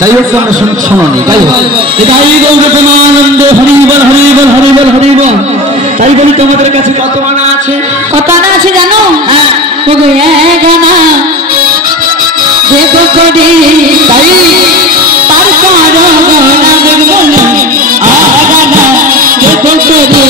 যাই হোক আমরা শোনি যাই হোক এটাই গৌরতমানন্দ হরিবল হরিবল হরিবল হরিবল। তাই বলি তোমাদের কাছে কত আনা আছে? কত আনা আছে জানো? হ্যাঁ এক আনা দেখো করি তাই তার কারো গলা বলি আগানা দেখো করি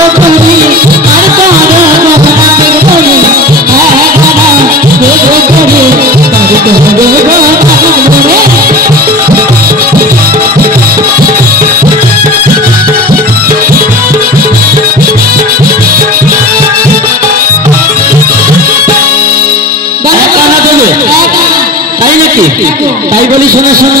তাই বলি শোনো শোনো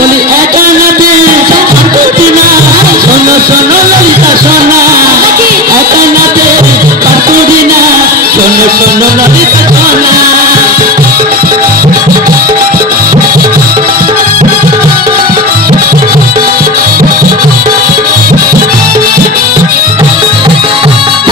বলি এক আনাতে শোনো শোনো ললিতা সোনা এক আনাতে পাতুরি না শোনো শোনো ললিতা সোনা।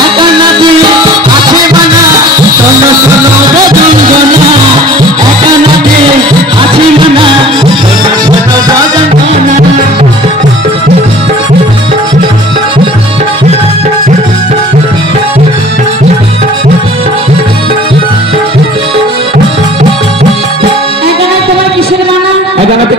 এক আনাতে আছে মানা শোনো শোনো রঞ্জনা এক আনাতে আছে মানা শোনো শোনো রঞ্জনা।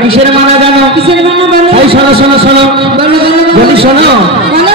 কিসের মানা জানো? কিসের মানা বলো? এই শোনো শোনো শোনো বলো বলি শোনো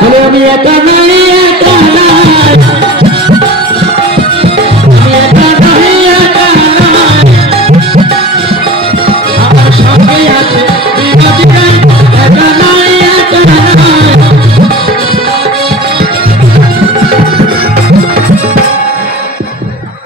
বলে আমি একা নাই একা নাই আমি একা নাই একা নাই আমার সঙ্গে আছে বিনোদী নাই একা নাই একা নাই।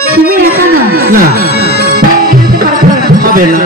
তুমি একা না না হবে না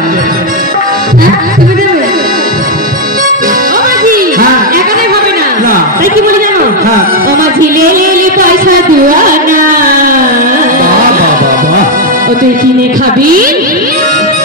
তুই কিনে খাবি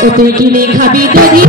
ও তুই কিনে খাবি যদি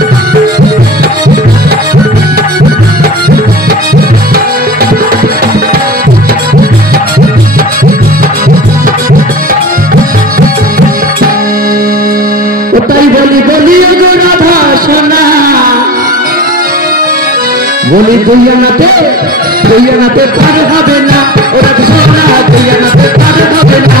বলি তুই আনাতে পার হবে না ওরা সোনা তুই আনাতে পার হবে না।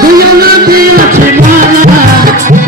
তুই আনাতে আছে মানা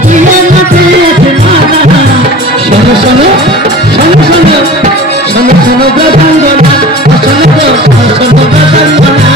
তুই আনাতে আছে মানা শোনো শোনো শোনো শোনো শোনো শোনো বেদনা শোনো শোনো বেদনা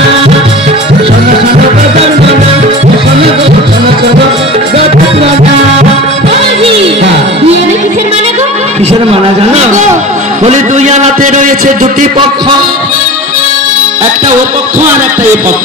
কিসের মানা জানো? বলি দুই আনাতে রয়েছে দুটি পক্ষ একটা ও পক্ষ আর একটা এ পক্ষ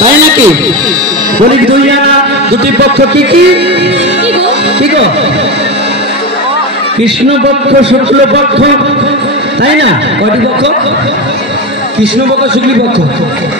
তাই নাকি? বলি দুই আনা দুটি পক্ষ কি কি কি গো? কৃষ্ণ পক্ষ শুক্ল পক্ষ তাই না? কয়টি পক্ষ? কৃষ্ণ পক্ষ শুক্ল পক্ষ।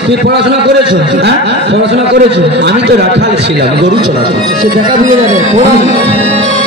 তুই পড়াশোনা করেছো? হ্যাঁ পড়াশোনা করেছো? আমি তো রাখাল ছিলাম গরু চড়াতো সে দেখা বুঝে যাবে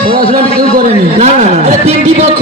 পড়াশোনা কেউ করেনি না না না তিনটি পক্ষ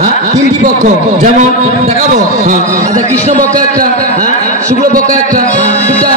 হ্যাঁ তিনটি পক্ষ যেমন দেখাবো হ্যাঁ আচ্ছা কৃষ্ণ পক্ষ একটা হ্যাঁ শুক্ল পক্ষ একটা দুটা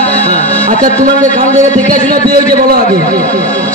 আচ্ছা তোমার কাল থেকে দেখে আসি না বিয়ে হয়েছে বলো আগে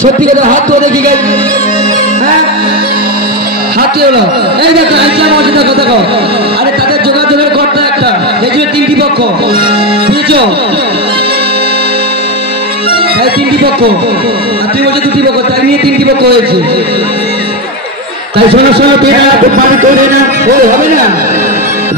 সত্যি কথা হাত তো দেখি গাই হ্যাঁ হাত হলো এই দেখো আইসা মজা দেখো দেখো আরে তাদের যোগাযোগের কর্তা একটা এই যে তিনটি পক্ষ বুঝেছো এই তিনটি পক্ষ আর তুই বলছো দুটি পক্ষ তাই নিয়ে তিনটি পক্ষ হয়েছে তাই শোনো শোনো তুই আনাতে পার করে না ওই হবে না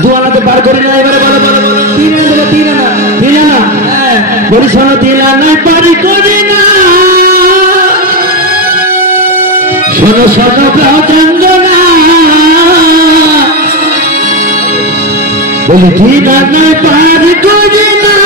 দু আনাতে পার করি না এবারে বলো বলো তিন আনা তিন আনা তিন আনা হ্যাঁ বলি শোনো তিন আনায় পারি করি না শোনো শোনো প্রচন্দনা বলি ঠিক আছে পার করি না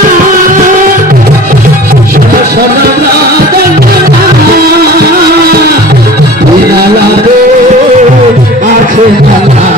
শোনো শোনো প্রচন্দনা বিনালারে আছে জানা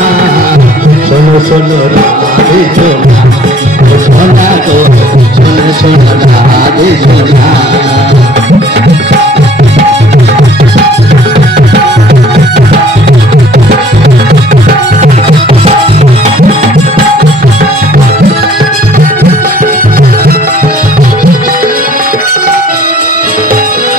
শোনো শোনো রাধে সোনা সোনা তো শোনো শোনো রাধে সোনা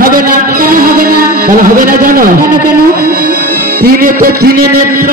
হবে না কেন হবে না কেন হবে না জানো কেন কেন তিনে তো তিনে নেত্র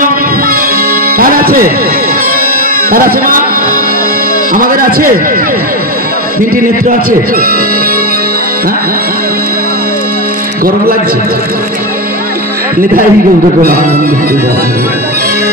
কার আছে মা আমাদের আছে তিনটি নেত্র আছে গরম লাগছে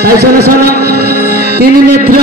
তাই শোনো শোনো তিন নেত্র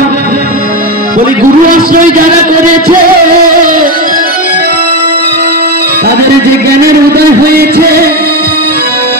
বলি গুরু আশ্রয় যারা করেছে তাদের যে জ্ঞানের উদয় হয়েছে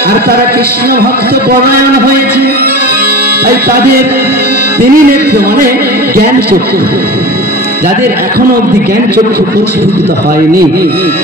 আর তারা কৃষ্ণ ভক্ত পরায়ণ হয়েছে তাই তাদের তিনি নেত্র মানে জ্ঞান চক্ষু যাদের এখনো অব্দি জ্ঞান চক্ষু প্রস্ফুটিত হয়নি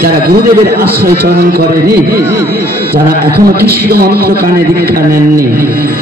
যারা গুরুদেবের আশ্রয় চরণ করেনি যারা এখনো কৃষ্ণ মন্ত্র কানে দীক্ষা নেননি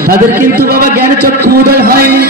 তাদের কিন্তু বাবা জ্ঞান চক্ষু উদয় হয়নি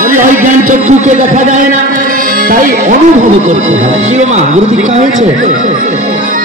বলে ওই জ্ঞান চক্ষুকে দেখা যায় না তাই অনুভব করতে হয় কি মা গুরু দীক্ষা হয়েছে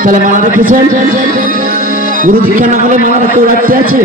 তাহলে মালা রেখেছেন গুরু দীক্ষা না হলে মালা কেউ রাখতে আছে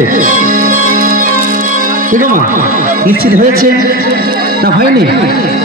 ঠিক মা নিশ্চিত হয়েছে না হয়নি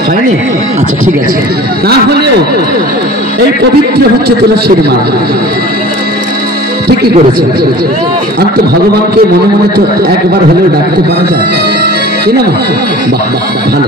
হয়নি আচ্ছা ঠিক আছে না হলেও এই পবিত্র হচ্ছে তুলসীর মালা ঠিকই করেছে আর তো ভগবানকে মনে মনে তো একবার হলেও ডাকতে পারা যায় কি না বাহ বাহ ভালো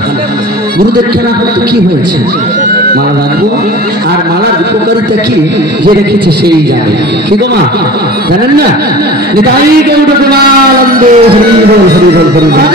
গুরু দীক্ষা না হলে তো কি হয়েছে মালা রাখবো আর মালার উপকারিতা কি যে রেখেছে সেই জানে কি গো মা জানেন না নিতাই গৌর প্রেমানন্দে হরি বল হরি বল হরি বল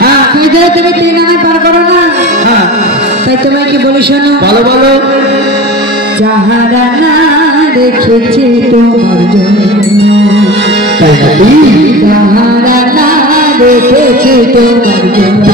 হ্যাঁ তুই যে তুমি তিন আনায় পার করো না হ্যাঁ তাই তোমাকে বলি শোনো বলো বলো যাহারা না রেখেছে তোমার জন্য তাই নাকি যাহারা না রেখেছে তোমার জন্য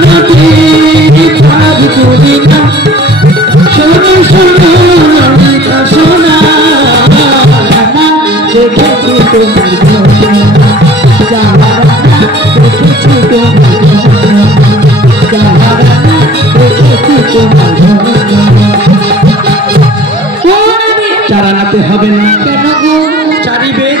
চারানাতে হবে না কেন গো চারি বেদ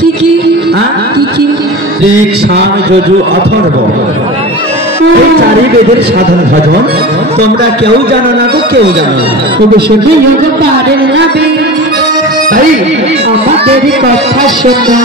কি কি কি কি ঋক সাম যজু অথর্ব এই চারি বেদের সাধন ভজন তোমরা কেউ জানো না গো কেউ জানো না তবে শুধু যোগ পারেন না তাই আমাদের কথা শোনো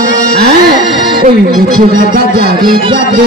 ওই মিঠুরা বাজারে যাব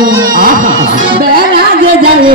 বেড়া যে যাবে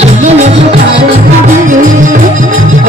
শুনো যোগ পারেন না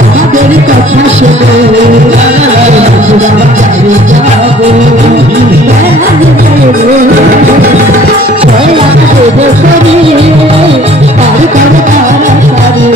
আমাদের কথা শোনো মিঠুরা বাজারে যাব বেড়া যে যাবে ছয় লাখ দেব শরীরে পার কর তারা সারে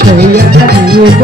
ছয় লাখ দেব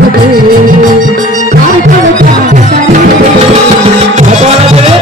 পার কর তারা সারে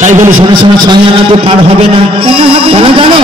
তাই বলে শোনো শোনো ছয় আনাতে পার হবে না কেন জানো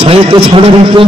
ছয় তো ছড়ের উপর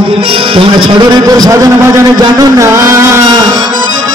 তোমরা ছড়ের উপর সাধন ভজনে জানো না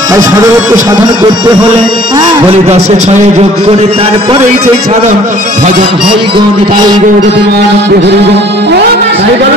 তাই ছড়ের উপর সাধন করতে হলে বলি 10 6 যোগ করে তারপরেই সেই সাধন ভজন হয় গো নিতাই গৌর প্রেমানন্দে হরি বল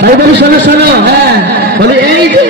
তাই বলে শোনো শোনো বলি এই যে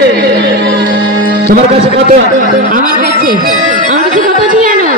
তোমার কাছে কত? আমার কাছে কত আছে জানো?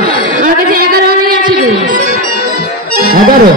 আমার কাছে 11 আনাই আছে গো। 11?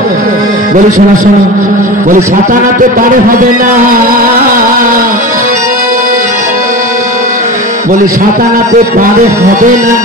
বলি শোনো শোনো, বলি 7 আনাতে পারে হবে না, বলি 7 আনাতে পারে হবে না।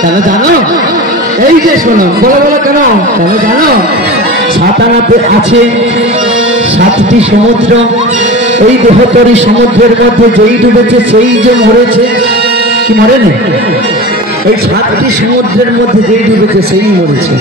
কেন জানো? এই যে শোনো, বলো বলো কেন? কেন জানো? 7 আনাতে আছে 7টি সমুদ্র। এই দেহতরী সমুদ্রের মধ্যে যেই ডুবেছে সেই যে মরেছে, কি মরেনি? এই 7টি সমুদ্রের মধ্যে যেই ডুবেছে সেই মরেছে।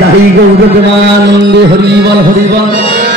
তাই গৌরবানন্দে হরিবল হরিবল।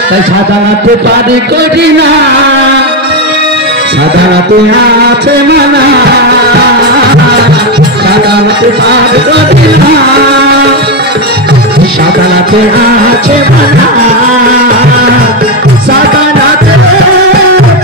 তাই 7 আনাতে পারে করি না, 7 আনাতে আছে মানা, 7 আনাতে পারে করি না, 7 আনাতে আছে মানা, 7 আনাতে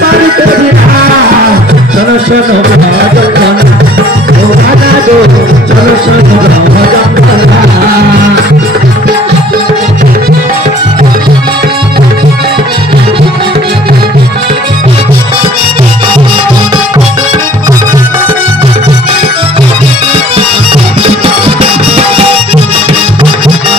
পারে করি না। শোনো শোনো ভজন ও রাধা গো, শোনো শোনো ভজন রাধা।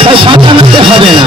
তাই 7 আনাতে হবে না।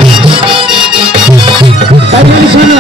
তাই শোনো,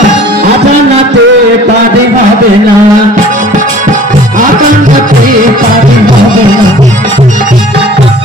8 আনাতে পারে হবে না, 8 আনাতে পারে হবে না,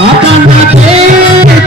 8 আনাতে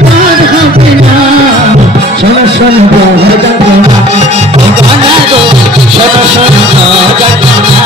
পারে হবে না। শোনো শোনো ভজন রাধা, শোনো শোনো ভজন রাধা।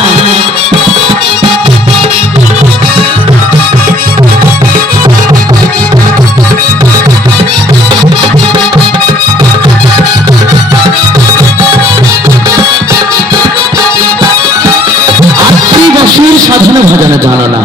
সাধনা ভজনে জানো না,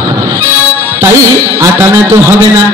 তাই 8 আনা তো হবে না।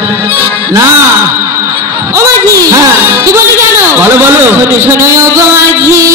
না ও মাঝি, হ্যাঁ। কি বলি জানো? বলো বলো। শোনো শোনো গো মাঝি,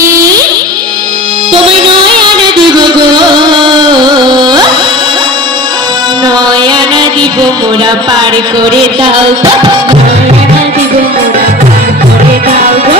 তুমি 9 আনা দিব গো, 9 আনা দিব মোরা পার করে দাও গো, 9 আনা দিব মোরা পার করে দাও গো।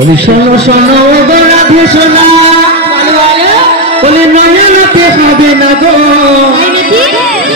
বলি শোনো শোনো গো রাধে সোনা, বলি 9 আনাতে হবে না গো।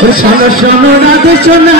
বলি শোনো শোনো রাধে সোনা,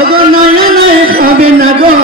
ও গো 9 আনায় হবে না গো,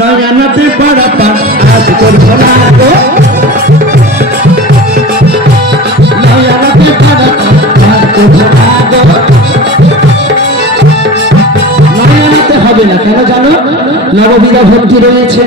9 আনাতে পারা পার আজ করবো না গো, 9 আনাতে পারা পার আজ করবো না গো, 9 আনাতে হবে না। কেন জানো? নববিধা ভক্তি রয়েছে,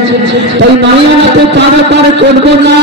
তাই 9 আনাতে পারা পার করবো না।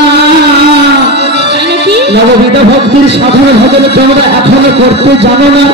নববিধা ভক্তির সাধনা ভজন তোমরা এখনো করতে জানো না,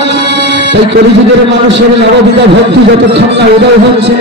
তাই কলিযুগের মানুষের নববিধা ভক্তি যতক্ষণ না উদয় হচ্ছে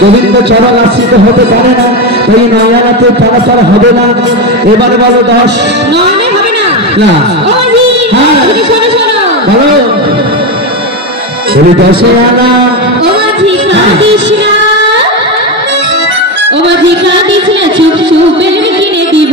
গোবিন্দ চরণ আশ্রিত হতে পারে না, তাই 9 আনাতে পারা পার হবে না। এবার বলো 10। হবে না। না ও মাঝি, হ্যাঁ। তুমি শোনো শোনো। বলো। বলি 10 আনা। ও মাঝি কাঁদিস না, ও মাঝি কাঁদিস না, চুপ চুপ কিনে দিব,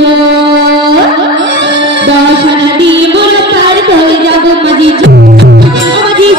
10 আনা দিয়ে মোরা পার করে যাবো মাঝি। ও মাঝি,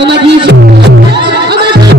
ও মাঝি, ও মাঝি।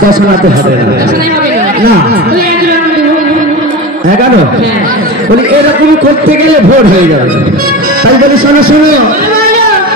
বসাতে হবে না। না 11? বলি এরকম করতে গেলে ভোর হয়ে যাবে, তাই বলি শোনো শোনো,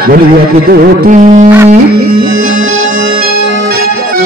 বলি 1 2 3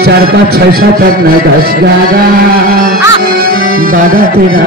4 5 6 7 8 9 10 11 12 13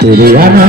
তেরে আনা।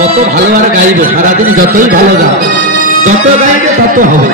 কত ভালো আর গাইবো সারাদিন, যতই ভালো গাও, যত গাইবে তত হবে।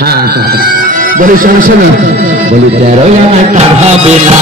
হ্যাঁ বলি শোনো শোনো, বলি 13 আনা তার হবে না,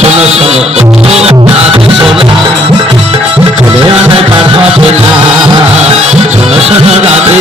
শোনো শোনো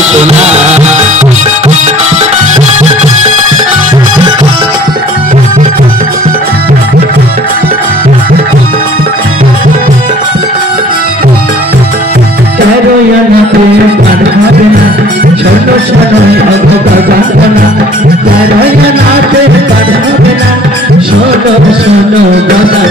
সোনা তেরোয়ানাতে পার হবে না ছোট সোনায় অগবা বাঁধনা তেরোয়ানাতে পার হবে না ছোট সোনো বাঁধনা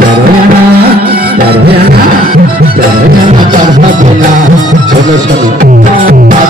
তেরোয়ানা তেরোয়ানা তেরোয়ানা পার হবে না ছোট সোনো বাঁধনা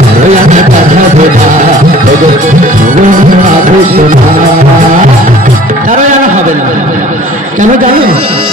তেরোয়ানা পার হবে না আবু সোনা তেরোয়ানা হবে না কেন জানো?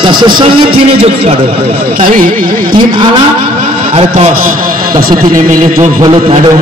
দশের সঙ্গে তিনে যোগ করো তাই 3 আনা আর 10 10 তিনে মিলে যোগ হলো 13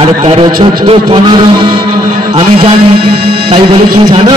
আর 13 14 15 আমি জানি তাই বলে কি জানো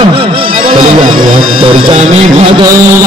অন্তর্যামী ভগবান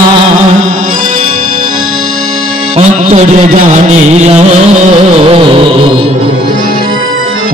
অন্তরে জানিল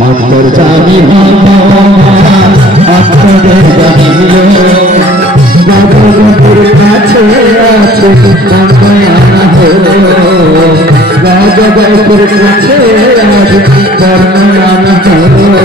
অন্তর্যামী ভগবান অন্তরে জানিল গাজগপুর কাছে আছে কর্ণয়ানা হলো গাজগপুর কাছে আছে কর্ণয়ানা হলো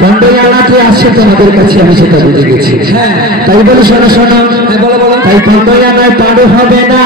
কর্ণয়ানাতে আসছে তোমাদের কাছে আমি সেটা বুঝে গেছি তাই বলে শোনো শোনো তাই কর্ণয়ানায় পারো হবে না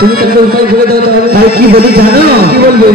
তুমি তো উপায় বলে দাও তাহলে তাই কি বলি জানো কি বলবে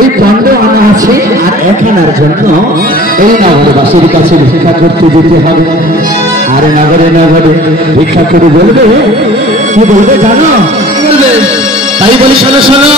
এই 15 আনা আছে আর 1 আনার জন্য এই নগরবাসীর কাছে ভিক্ষা করতে যেতে হবে আর নগরে নগরে ভিক্ষা করে বলবে কি বলবে জানো কি বলবে তাই বলি শোনো শোনো